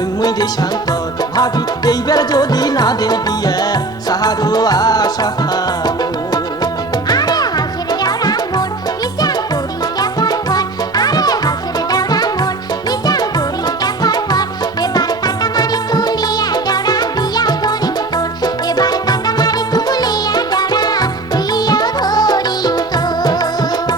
ওই মুই যে শান্ত ভাবি এইবার যদি না দেন বিয়া সাহারো আশা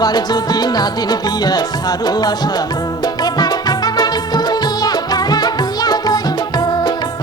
এবার যদি না দিন বিয়া সারো আশা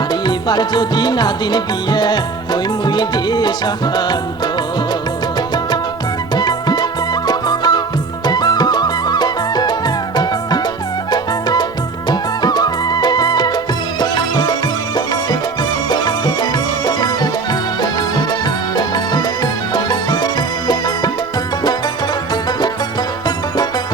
আরে এবার যদি না দিন বিয়া ওই মুই দেশ শান্ত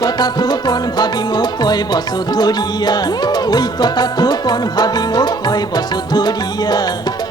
কথা তো কোন ভাবিম কয় বছর ধরিয়া ওই কথা তো কোন ভাবিম কয় বছর ধরিয়া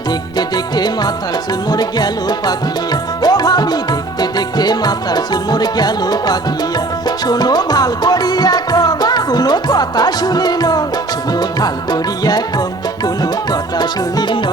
দেখতে দেখতে মাথার চুল মোর গেল পাকিয়া ও ভাবি দেখতে দেখতে মাথার চুল মোর গেল পাকিয়া শোনো ভাল করিয়া কম কোনো কথা শুনির ন শোনো ভাল করিয়া কম কোনো কথা শুনির ন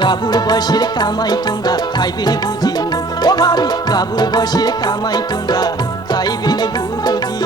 গাবুর বয়সের কামাই তোমরা খাইবেন বুঝি ও ভাবি গাবুর বয়সের কামাই তোমরা খাইবেন বুঝি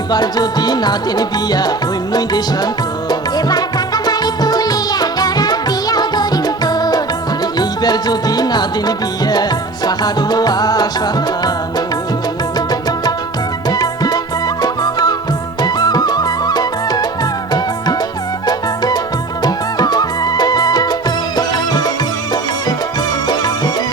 এবার যদি না দেন বিয়া ওই মুই দে শান্ত এবার কাটা মারি তুলিয়া দাঁড়া বিয়াও ধরিম তোর আরে এইবার যদি না দেন বিয়া সাহারো আশা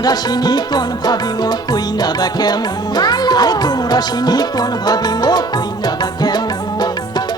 তোমরা সিনি কোন ভাবিম কই না বা কেমন আরে তোমরা সিনি কোন ভাবিম কই না বা কেমন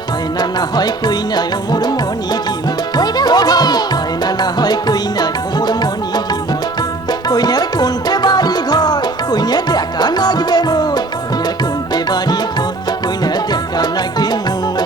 হয় না না হয় কই না মোর মনিরি হয় না না হয় কই না মোর মনিরি কইনার কোনটে বাড়ি ঘর কইনে দেখা লাগবে মোর কইনার কোনটে বাড়ি ঘর কইনে দেখা লাগবে মোর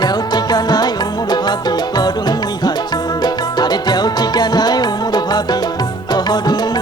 দেও ঠিকানায় মোর ভাবি করুম মুই হাজ আরে দেও ঠিকানায় মোর ভাবি করুম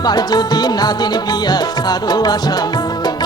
এবার যদি না দেন বিয়া সারো আশা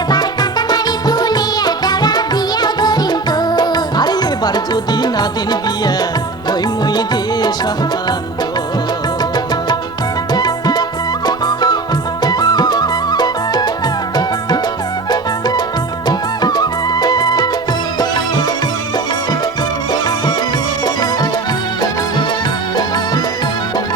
এবার কাটা মারি তুলিয়া দাঁড়া বিয়াও ধরিম তোর আরে এবার যদি না দেন বিয়া ওই মুই দে শান্ত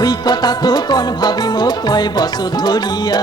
ওই কথা তো কোন ভাবিম কয় বছর ধরিয়া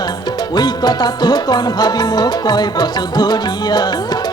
ওই কথা তো কোন ভাবিম কয় বছর ধরিয়া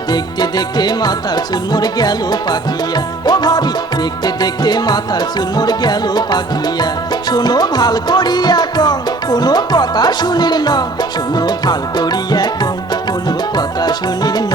দেখতে দেখতে মাথার চুল মোর গেল পাকিয়া ও ভাবি দেখতে দেখতে মাথার চুল মোর গেল পাকিয়া শোনো ভাল করিয়া কম কোনো কথা শুনির ন শোনো ভাল করিয়া কম কোনো কথা শুনির ন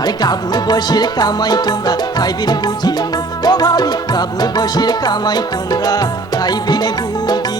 আরে গাবুর বয়সের কামাই তোমরা খাইবেন বুঝি ও ভাবি গাবুর বয়সের কামাই তোমরা খাইবেন বুঝি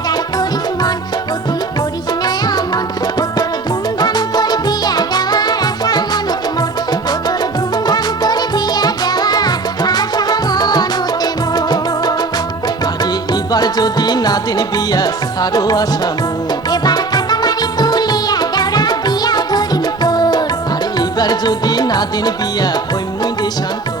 এইবার যদি না দিন বিয়া সারো আসামু এবার কাটামারি তুলিয়া দেওরা বিয়া ধরিম তোর আর এইবার যদি না দিন বিয়া ওই মুই দেশান্তর